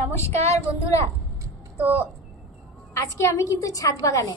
নমস্কার বন্ধুরা। তো আজকে আমি কিন্তু ছাদ বাগানে,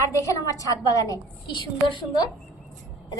আর দেখেন আমার ছাদ বাগানে কি সুন্দর সুন্দর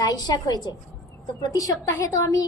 রাই শাক হয়েছে। তো প্রতি সপ্তাহে তো আমি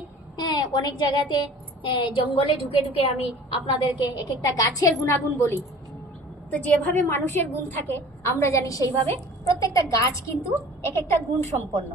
অনেক জায়গাতে জঙ্গলে ঢুকে ঢুকে আমি আপনাদেরকে এক একটা গাছের গুণাগুণ বলি। তো যেভাবে মানুষের গুণ থাকে আমরা জানি, সেইভাবে প্রত্যেকটা গাছ কিন্তু এক একটা গুণ সম্পন্ন।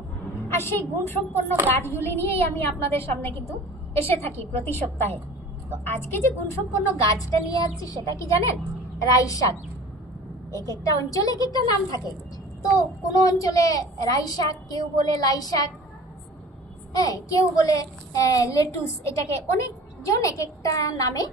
আর সেই গুণ সম্পন্ন গাছগুলি নিয়েই আমি আপনাদের সামনে কিন্তু এসে থাকি প্রতি সপ্তাহে। তো আজকে যে গুণসম্পন্ন গাছটা নিয়ে আসছি সেটা কি জানেন? রাই শাক। এক একটা অঞ্চলে এক একটা নাম থাকে। তো কোনো অঞ্চলে রাই শাক, কেউ বলে লাই শাক, কেউ বলে লেটুস। এটাকে অনেকজন এক একটা নামে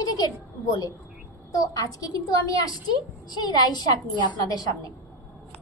এটাকে বলে। তো আজকে কিন্তু আমি আসছি সেই রাই শাক নিয়ে আপনাদের সামনে।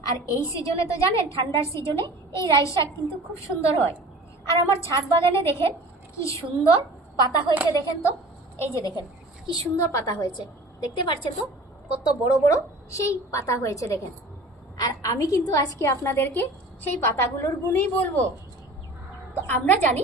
আর এই সিজনে তো জানেন, ঠান্ডার সিজনে এই রাই শাক কিন্তু খুব সুন্দর হয়। আর আমার ছাদ বাগানে দেখেন কি সুন্দর পাতা হয়েছে। দেখেন তো, এই যে দেখেন কি সুন্দর পাতা হয়েছে, দেখতে পাচ্ছেন তো কত বড় বড় সেই পাতা হয়েছে দেখেন। আর আমি কিন্তু আজকে আপনাদেরকে সেই পাতাগুলোর গুণেই বলবো। তো আমরা জানি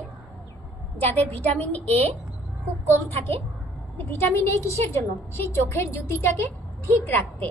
যাদের ভিটামিন এ খুব কম থাকে, ভিটামিন এ কিসের জন্য? সেই চোখের জ্যোতিটাকে ঠিক রাখতে।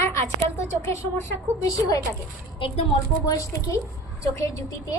আর আজকাল তো চোখের সমস্যা খুব বেশি হয়ে থাকে, একদম অল্প বয়স থেকেই চোখের জ্যোতিতে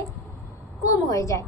কম হয়ে যায়।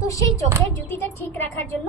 তো সেই চোখের জ্যোতিটা ঠিক রাখার জন্য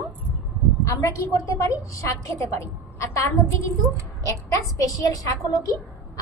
আমরা কি করতে পারি? শাক খেতে পারি। আর তার মধ্যে কিন্তু একটা স্পেশাল শাক হলো কি,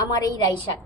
আমার এই রাই শাক।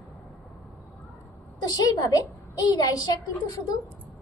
তো সেইভাবে এই রাই শাক কিন্তু শুধু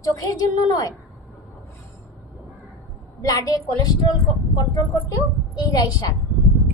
চোখের জন্য নয়, ব্লাডে কোলেস্টেরল কন্ট্রোল করতেও এই রাই শাক।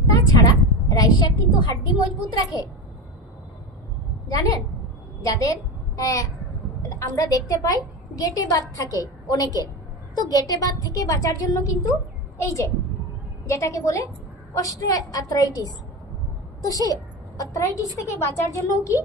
তাছাড়া রাই শাক কিন্তু হাড্ডি মজবুত রাখে। জানেন, যাদের আমরা দেখতে পাই গেটে বাত থাকে অনেকের, তো গেটে বাত থেকে বাঁচার জন্য কিন্তু এই যেটাকে বলে অস্টিওআর্থ্রাইটিস, তো সেই আর্থ্রাইটিস থেকে বাঁচার জন্যও কি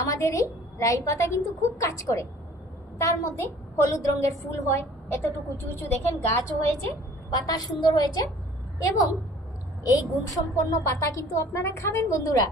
আমাদের এই রাই পাতা কিন্তু খুব কাজ করে। তার মধ্যে হলুদ রঙের ফুল হয়, এতটুকু উঁচু উঁচু দেখেন গাছ হয়েছে, পাতা সুন্দর হয়েছে। এবং এই গুণসম্পন্ন পাতা কিন্তু আপনারা খাবেন বন্ধুরা,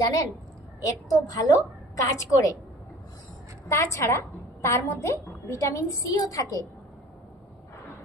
জানেন এত ভালো কাজ করে। তাছাড়া তার মধ্যে ভিটামিন সিও থাকে।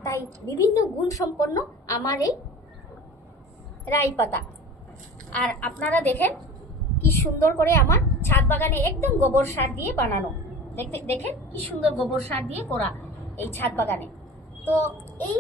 তাই বিভিন্ন গুণ সম্পন্ন আমার এই রাই পাতা। আর আপনারা দেখেন কি সুন্দর করে আমার ছাদ বাগানে একদম গোবর সার দিয়ে বানানো। দেখেন কি সুন্দর গোবর সার দিয়ে করা এই ছাদ বাগানে। তো এই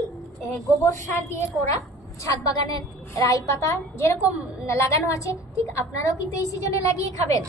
গোবর সার দিয়ে করা ছাদ বাগানের রাই পাতা যেরকম লাগানো আছে, ঠিক আপনারাও কিন্তু এই সিজনে লাগিয়ে খাবেন।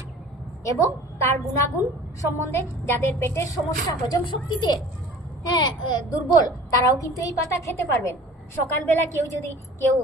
এবং তার গুণাগুণ সম্বন্ধে, যাদের পেটের সমস্যা, হজম শক্তিতে দুর্বল, তারাও কিন্তু এই পাতা খেতে পারবেন। সকালবেলা কেউ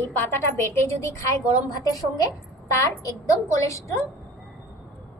এই পাতাটা বেটে যদি খায় গরম ভাতের সঙ্গে, তার একদম কোলেস্টেরল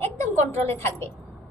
একদম কন্ট্রোলে থাকবে।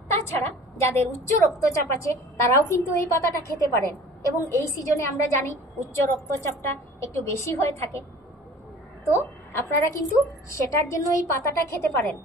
তাছাড়া যাদের উচ্চ রক্তচাপ আছে তারাও কিন্তু এই পাতাটা খেতে পারেন। এবং এই সিজনে আমরা জানি উচ্চ রক্তচাপটা একটু বেশি হয়ে থাকে। তো আপনারা কিন্তু সেটার জন্য এই পাতাটা খেতে পারেন,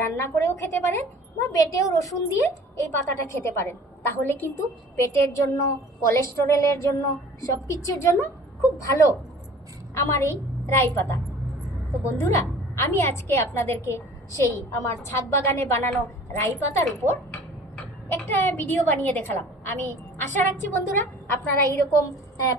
রান্না করেও খেতে পারেন বা বেটেও রসুন দিয়ে এই পাতাটা খেতে পারেন। তাহলে কিন্তু পেটের জন্য, কোলেস্টেরলের জন্য, সব কিছুর জন্য খুব ভালো আমার এই রাই পাতা। তো বন্ধুরা, আমি আজকে আপনাদেরকে সেই আমার ছাদ বাগানে বানানো রাই পাতার উপর একটা ভিডিও বানিয়ে দেখালাম। আমি আশা রাখছি বন্ধুরা আপনারা এইরকম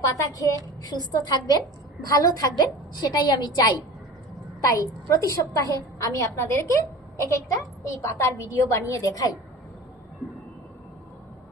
পাতা খেয়ে সুস্থ থাকবেন, ভালো থাকবেন, সেটাই আমি চাই। তাই প্রতি সপ্তাহে আমি আপনাদেরকে এক একটা এই পাতার ভিডিও বানিয়ে দেখাই।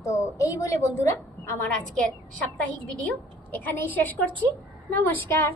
তো এই বলে বন্ধুরা আমার আজকের সাপ্তাহিক ভিডিও এখানেই শেষ করছি। নমস্কার।